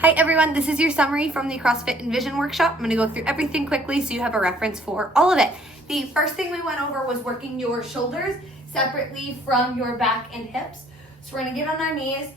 Hi everyone, this is your summary from the CrossFit Envision workshop. I'm going to go through everything quickly so you have a reference for all of it. The first thing we went over was working your shoulders separately from your back and hips. So we're going to get on our knees,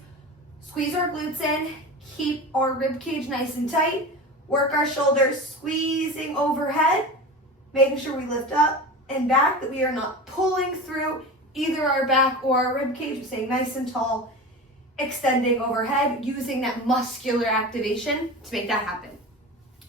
squeeze our glutes in, keep our rib cage nice and tight, work our shoulders, squeezing overhead, making sure we lift up and back, that we are not pulling through either our back or our rib cage. We're staying nice and tall, extending overhead, using that muscular activation to make that happen.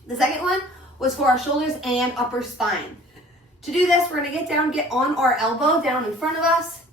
The second one was for our shoulders and upper spine. To do this, we're gonna get down, get on our elbow down in front of us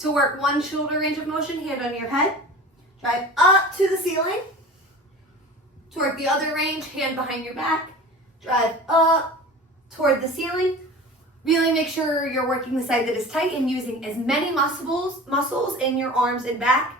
to work one shoulder range of motion, hand on your head, drive up to the ceiling. To work the other range, hand behind your back, drive up toward the ceiling. Really make sure you're working the side that is tight and using as many muscles in your arms and back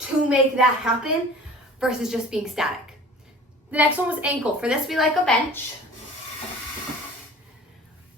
to make that happen versus just being static. The next one was ankle. For this, we like a bench.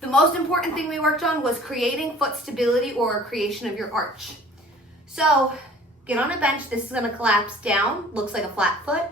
The most important thing we worked on was creating foot stability or creation of your arch. So get on a bench. This is going to collapse down, looks like a flat foot.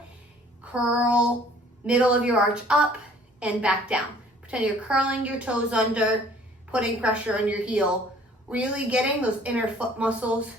Curl middle of your arch up and back down. Pretend you're curling your toes under, putting pressure on your heel, really getting those inner foot muscles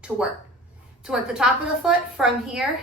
to work. To work the top of the foot from here,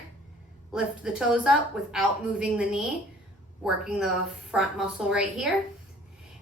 lift the toes up without moving the knee, working the front muscle right here.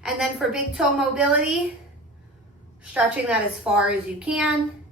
And then for big toe mobility, stretching that as far as you can,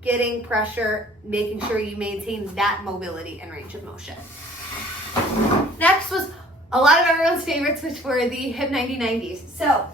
getting pressure, making sure you maintain that mobility and range of motion. Next was a lot of everyone's favorites, which were the hip 90-90s. So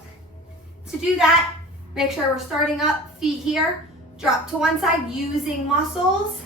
to do that, make sure we're starting up, feet here, drop to one side using muscles.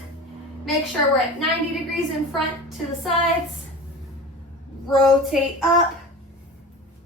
Make sure we're at 90 degrees in front to the sides. Rotate up,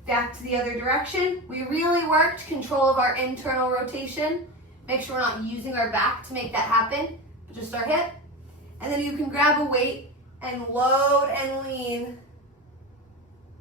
back to the other direction. We really worked control of our internal rotation. Make sure we're not using our back to make that happen, but just our hip. And then you can grab a weight and load and lean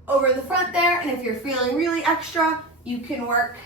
over the front there. And if you're feeling really extra, you can work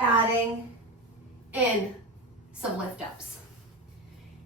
adding in some lift ups.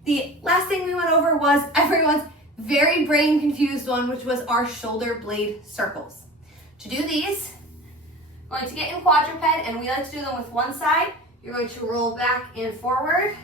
The last thing we went over was everyone's very brain confused one, which was our shoulder blade circles. To do these, you're going to get in quadruped, and we like to do them with one side. You're going to roll back and forward.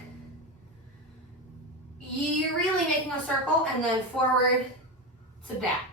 You're really making a circle, and then forward to back.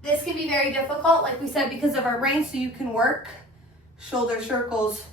This can be very difficult, like we said, because of our brain, so you can work shoulder circles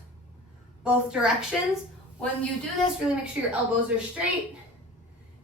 both directions. When you do this, really make sure your elbows are straight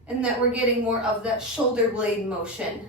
and that we're getting more of that shoulder blade motion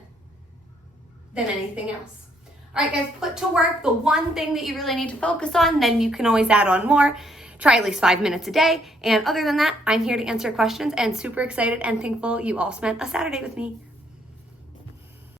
than anything else. All right, guys, put to work the one thing that you really need to focus on, then you can always add on more. Try at least 5 minutes a day. And other than that, I'm here to answer questions and super excited and thankful you all spent a Saturday with me.